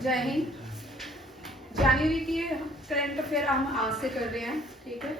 जय हिंद। जनवरी की current affair हम आज से कर रहे हैं, ठीक है।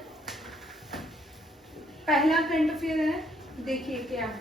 पहला करंट अफेयर है, देखिए क्या है।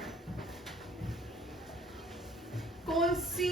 कौन सी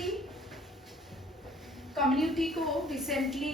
कम्युनिटी को रिसेंटली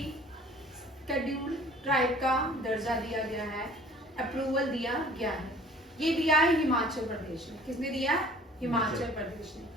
शेड्यूल ट्राइब का दर्जा दिया गया है, अप्रूवल दिया गया है? ये दिया है हिमाचल प्रदेश ने। किसने दिया? हिमाचल प्रदेश ने।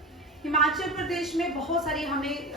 हिमाचल प्रदेश में बहुत सारी हमें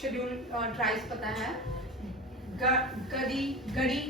शेड्यूल ट्राइब्स पता है। गड़ी,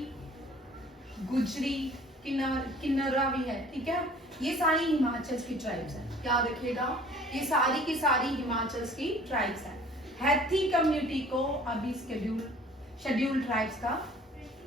गुजरी, किन्नौरा भी है, ठीक है। ये सारी हिमाचल की ट्राइब्स हैं, याद रखिएगा। ये सारी की सारी हिमाचल की ट्राइब्स हैं। हैथी कम्युनिटी को अभी शेड्यूल ट्राइब्स का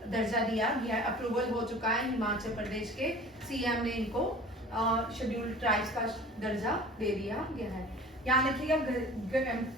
दर्जा दिया गया है, अप्रूवल हो चुका है। हिमाचल प्रदेश के सीएम ने इनको शेड्यूल ट्राइब्स का दर्जा दे दिया गया है। याद रखिएगा,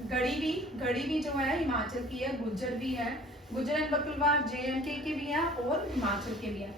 गड़ी भी जो है हिमाचल की है, गुज्जर भी है, गुज्जर एंड बकरवाल JNK के भी है और हिमाचल के भी है।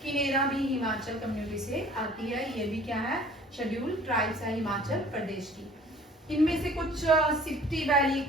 किनेरा भी हिमाचल कम्युनिटी से आती है, ये भी क्या है? शेड्यूल ट्राइब्स है हिमाचल प्रदेश की। इनमें से कुछ सिप्टी वैली,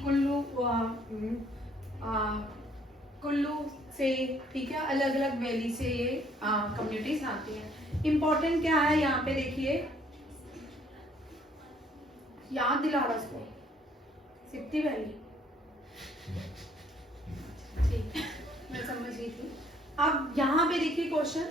कुल्लू से, ठीक है, अलग अलग वैली से ये कम्युनिटीज आती हैं। इम्पोर्टेंट क्या है यहाँ पे देखिए, याद दिला रहा उसको, सिप्टी वैली, ठीक, मैं समझ गई थी। अब यहाँ पे देखिए क्वेश्चन,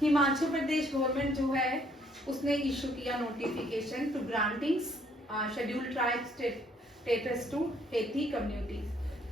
हिमाचल प्रदेश गवर्नमेंट जो है उसने इशू किया notification to granting schedule tribe status to Hattee communities.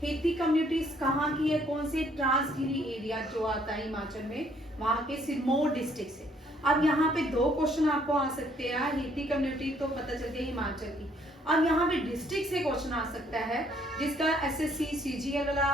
Hattee communities कहाँ की है? कौन से? ट्रांसगिरी एरिया जो आता है हिमाचल में, वहाँ के सिरमौर डिस्ट्रिक्ट से। अब यहाँ पे दो क्वेश्चन आपको आ सकते हैं। हेथी कम्युनिटी तो पता चल गई हिमाचल की, अब यहाँ पे डिस्ट्रिक्ट से क्वेश्चन आ सकता है जिसका SSC CGL वाला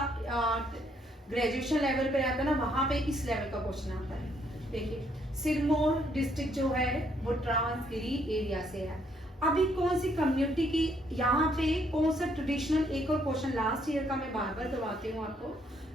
ग्रेजुएशन लेवल पे रहता है ना, वहाँ पे इस लेवल का क्वेश्चन आता है। देखिए, सिरमौर डिस्ट्रिक्ट जो है वो ट्रांसगिरी एरिया से है। अभी कौन सी कम्युनिटी की, यहाँ पे कौन सा ट्रेडिशनल, एक और क्वेश्चन लास्ट ईयर का मैं बार बार करवाती हूँ आपको,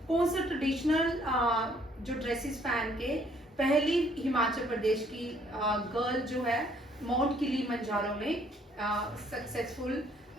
कौन सा ट्रेडिशनल जो ड्रेसेस पहन के पहली हिमाचल प्रदेश की गर्ल जो है माउंट किलिमंजारो में सक्सेसफुल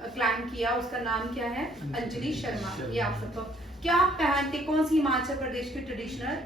क्लाइंब किया, उसका नाम क्या है? अंजलि शर्मा। ये आप सबको क्या पहन के, कौन सी हिमाचल प्रदेश की ट्रेडिशनल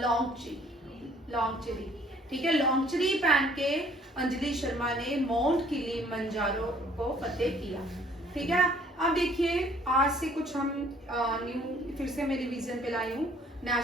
लॉन्गचेरी, ठीक है, लॉन्गचेरी पहन के अंजलि शर्मा ने माउंट किलिमंजारो को फतेह किया, ठीक है। अब देखिए, आज से कुछ हम न्यू फिर से मैं रिवीजन पे लाई हूँ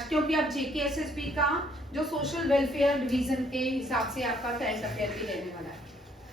क्योंकि अब JKSSB का जो सोशल वेलफेयर डिवीजन के हिसाब से आपका करंट अफेयर भी रहने वाला है,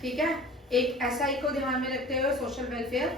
ठीक है। एक SI को ध्यान में रखते हुए सोशल वेलफेयर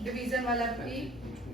डिवीजन वाला भी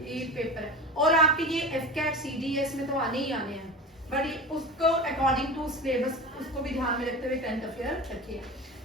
ये पेपर है। और आपके ये FCAT CDS में तो आने ही आने हैं, बट उसको अकॉर्डिंग टू सिलेबस उसको भी ध्यान में रखते हुए करंट अफेयर रखिए।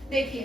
देखिए,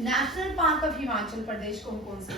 national park of Himachal Pradesh कौन कौन से?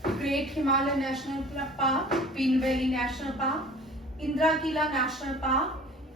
Great Himalaya national park, Pin valley national park, Indira Kila national park,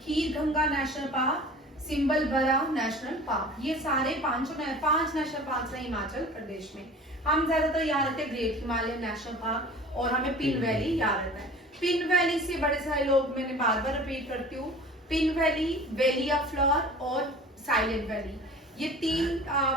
Kheer Ganga national park, Simbalbara national park. ये सारे पांच नेशनल पार्क हैं हिमाचल प्रदेश में। हम ज्यादातर याद रखते हैं ग्रेट हिमालय नेशनल पार्क और हमें पिन वैली याद रहता है। पिन वैली से बड़े सारे लोग, मैंने बार बार रिपीट करती हूँ, pin valley, valley of flower और साइलेंट वैली, ये तीन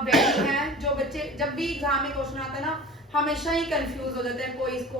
वैली हैं जो बच्चे जब भी एग्जाम में क्वेश्चन आता है ना हमेशा ही कंफ्यूज हो जाते हैं। कोई इसको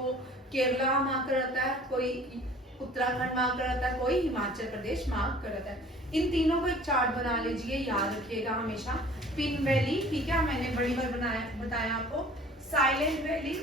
केरला मार्क करता है, कोई उत्तराखंड मार्क करता है, कोई हिमाचल प्रदेश मार्क करता है। इन तीनों को एक चार्ट बना लीजिए, याद रखिएगा हमेशा। पिन वैली, ठीक है, मैंने बड़ी बार बताया आपको। साइलेंट वैली,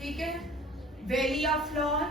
ठीक है, valley of flower,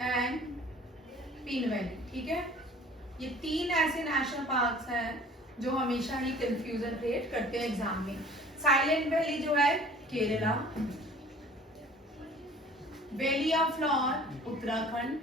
and pin valley, ठीक है। ये तीन ऐसे नेशनल पार्क्स हैं जो हमेशा ही कंफ्यूजन क्रिएट करते हैं एग्जाम में। साइलेंट वैली जो है Kerala, valley of flower Uttarakhand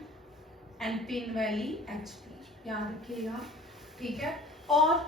and pin valley HP, याद रखिएगा, ठीक है। और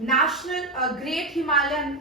नेशनल ग्रेट हिमालयन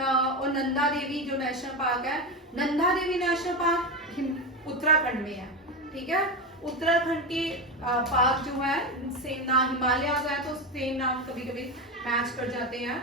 और नंदा देवी जो नेशनल पार्क है, नंदा देवी नेशनल पार्क उत्तराखंड में है, ठीक है। उत्तराखंड के पार्क जो है सेम नाम, हिमालय आ जाए तो सेम नाम कभी कभी मैच कर जाते हैं।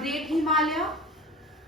ग्रेट हिमालय,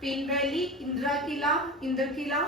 पिन वैली, इंद्र किला,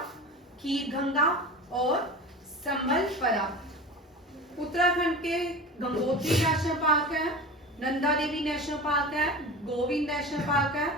खीर गंगा और संबलपुरा, उत्तराखंड के गंगोत्री नेशनल पार्क है, नंदा देवी नेशनल पार्क है, गोविंद नेशनल पार्क है,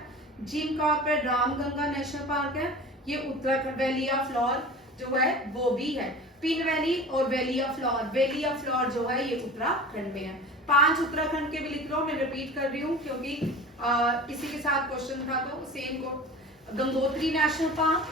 Jim Corbett Ramganga national park है। ये उत्तराखंड वैली ऑफ फ्लोर जो है वो भी है। पिन वैली और वैली ऑफ फ्लोर जो है ये उत्तराखंड में है। 5 उत्तराखंड के भी लिख लो, मैं रिपीट कर रही हूँ क्योंकि इसी के साथ क्वेश्चन था तो सेम को। Gangotri national park,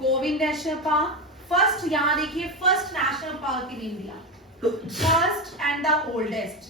Govind national park, first यहाँ देखिए first national park in India, first and the oldest,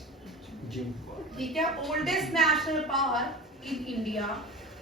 ठीक है। Oldest national park in India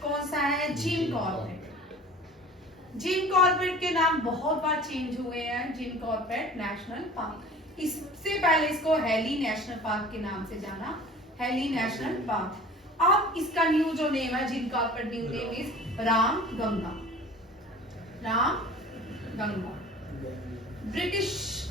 कौन सा है? Jim Corbett. जिम कॉर्बेट के नाम बहुत बार चेंज हुए हैं, जिम कॉर्बेट नेशनल पार्क। इससे पहले इसको हेली नेशनल पार्क के नाम से जाना, हेली नेशनल पार्क। अब इसका न्यू जो नेम है Jim Corbett, new name is Ramganga, Ramganga.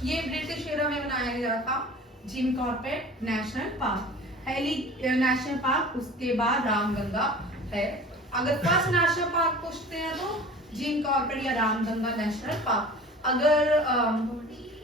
ये ब्रिटिश एरा में बनाया गया था Jim Corbett national park, heli national park, उसके बाद रामगंगा है। अगर फर्स्ट नेशनल पार्क पूछते हैं तो जिम कॉर्बेट या रामगंगा नेशनल पार्क। अगर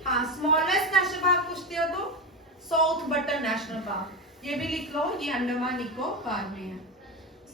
स्मॉलेस्ट नेशनल पार्क पूछते हो तो साउथ बटन नेशनल पार्क, ये भी लिख लो, ये अंडमान निकोबार में है।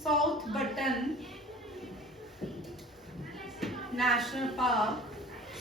South button national park,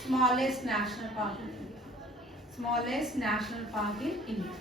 smallest national park in India, smallest national park in India.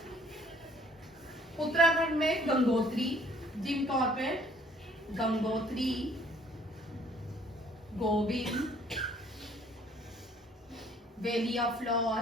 Uttarakhand में Gangotri, Jim Corbett, Gangotri, Govind, valley of flower,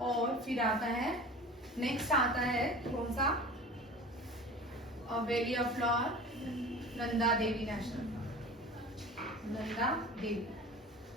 और फिर आता है नेक्स्ट आता है कौन सा? Valley of flower, Nanda Devi national park, Nanda Devi.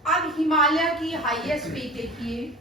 अब हिमालय की हाईएस्ट पीक देखिए।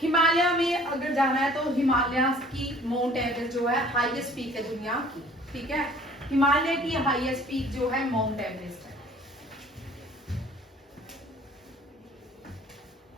हिमालय में अगर जाना है तो हिमालय की माउंट एवरेस्ट जो है हाईएस्ट पीक है दुनिया की, ठीक है। हिमालय की हाईएस्ट पीक जो है माउंट एवरेस्ट है।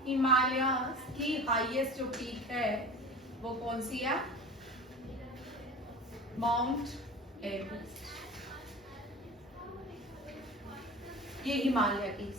हिमालय की हाईएस्ट जो पीक है वो कौन सी है? Mount Everest. ये हिमालय की।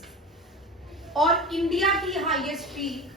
और इंडिया की हाईएस्ट पीक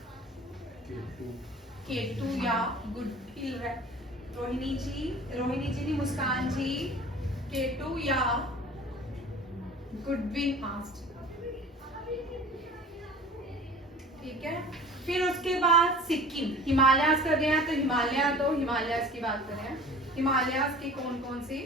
K2 या गुड हिल है। रोहिणी जी नहीं, मुस्कान जी, K2 या गुडविन आस्ट, ठीक है। फिर उसके बाद सिक्किम, हिमालयास कर गए हैं तो हिमालयास की बात करें। हिमालयास के कौन कौन से?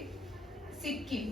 सिक्किम,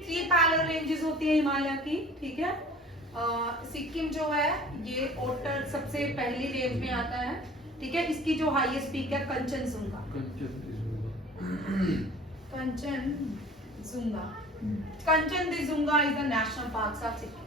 3 पैरेलल रेंजेस होती है हिमालय की, ठीक है। सिक्किम जो है ये ओटर सबसे पहली रेंज में आता है, ठीक है। इसकी जो हाईएस्ट पीक है Kanchenjunga, Kanchenjunga is the national park of Sikkim,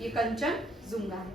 ये कंचनजुंगा है।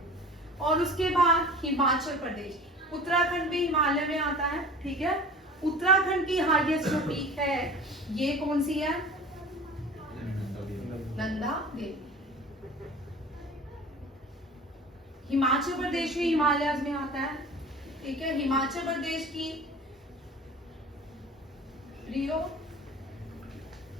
और उसके बाद हिमाचल प्रदेश, उत्तराखंड भी हिमालय में आता है, ठीक है। उत्तराखंड की हाईएस्ट जो पीक है ये कौन सी है? नंदा देवी। हिमाचल प्रदेश भी हिमालय में आता है, ठीक है। हिमाचल प्रदेश की रियो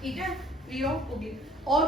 ठीक है, रियो उगली। और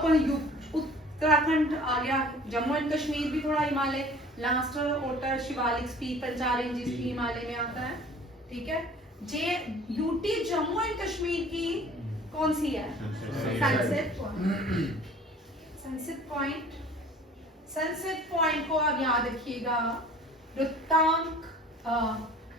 उत्तराखंड आ गया, जम्मू एंड कश्मीर भी थोड़ा हिमालय, लास्टर, ओटर, शिवालिक पीक, पंचार रेंजेस की हिमालय में आता है, ठीक है। यूटी जम्मू एंड कश्मीर की कौन सी है? सनसेट पॉइंट को आप याद रखिएगा,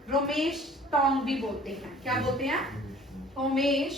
रोमेश टोंग भी बोलते हैं। क्या बोलते हैं? रोमेश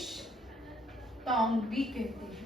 टोंग भी कहते हैं,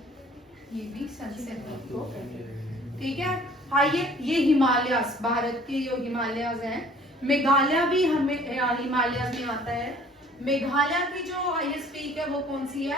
ये भी सनसेट पॉइंट को कहते हैं, ठीक है। हाँ, ये हिमालयस, भारत के जो हिमालयस हैं। मेघालय भी हमें हिमालयस में आता है। मेघालय की जो हाईएस्ट पीक है वो कौन सी है?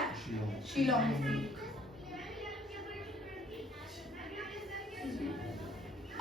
शिलोंग पीक।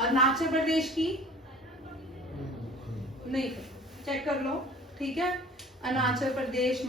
अरुणाचल प्रदेश की नहीं, चेक कर लो, ठीक है। अरुणाचल प्रदेश,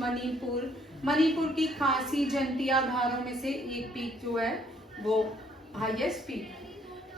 मणिपुर की खासी जंतिया घारों में से एक पीक जो है वो हाईएस्ट पीक।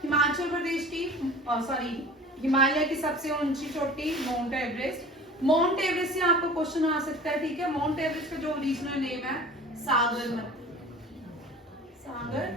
हिमाचल प्रदेश की हिमालय की सबसे ऊंची चोटी माउंट एवरेस्ट। माउंट एवरेस्ट से आपको क्वेश्चन आ सकता है, ठीक है। माउंट एवरेस्ट का जो ओरिजिनल नेम है सागरमती, सागर।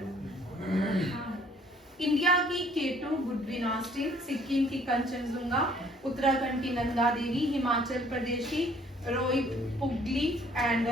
इंडिया की केटू बुद्विनास्टिन, सिक्किम की कंचनजुंगा, उत्तराखंड की नंदा देवी, हिमाचल प्रदेश की रोहित पुगली and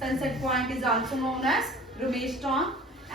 sunset point is also known as Rameshtong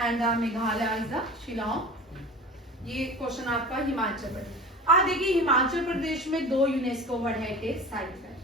and Meghalaya is the Shillong. ये क्वेश्चन आपका हिमाचल प्रदेश। देखिए हिमाचल प्रदेश में 2 यूनेस्को वर्ल्ड हेरिटेज साइट है।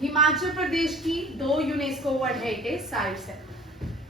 हिमाचल प्रदेश की 2 यूनेस्को वर्ल्ड हेरिटेज साइट्स है।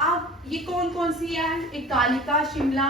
अब ये कौन कौन सी है? एक कालिका शिमला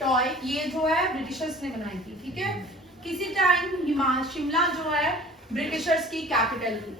टॉय, ये जो है ब्रिटिशर्स ने बनाई थी, ठीक है। किसी टाइम शिमला जो है ब्रिटिशर्स की कैपिटल थी,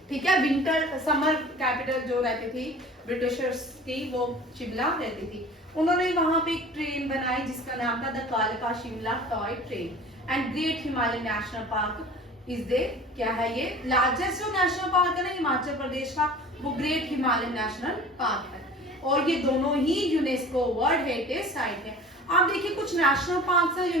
ठीक है। विंटर समर कैपिटल जो रहती थी ब्रिटिशर्स की, वो शिमला रहती थी। उन्होंने वहां पे एक ट्रेन बनाई जिसका नाम था the Kalika Shimla toy train. And great Himalaya national park is they, क्या है ये लार्जेस्ट जो नेशनल पार्क है ना हिमाचल प्रदेश का, वो ग्रेट हिमालय नेशनल पार्क है। और ये दोनों ही यूनेस्को वर्ल्ड हेरिटेज साइट है। आप देखिए कुछ नेशनल पार्क है जो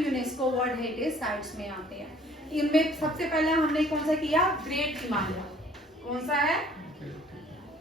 यूनेस्को वर्ल्ड हेरिटेज साइट्स में आते हैं। इनमें सबसे पहले हमने कौन सा किया? ग्रेट हिमालय। कौन सा है?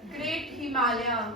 ग्रेट हिमालय।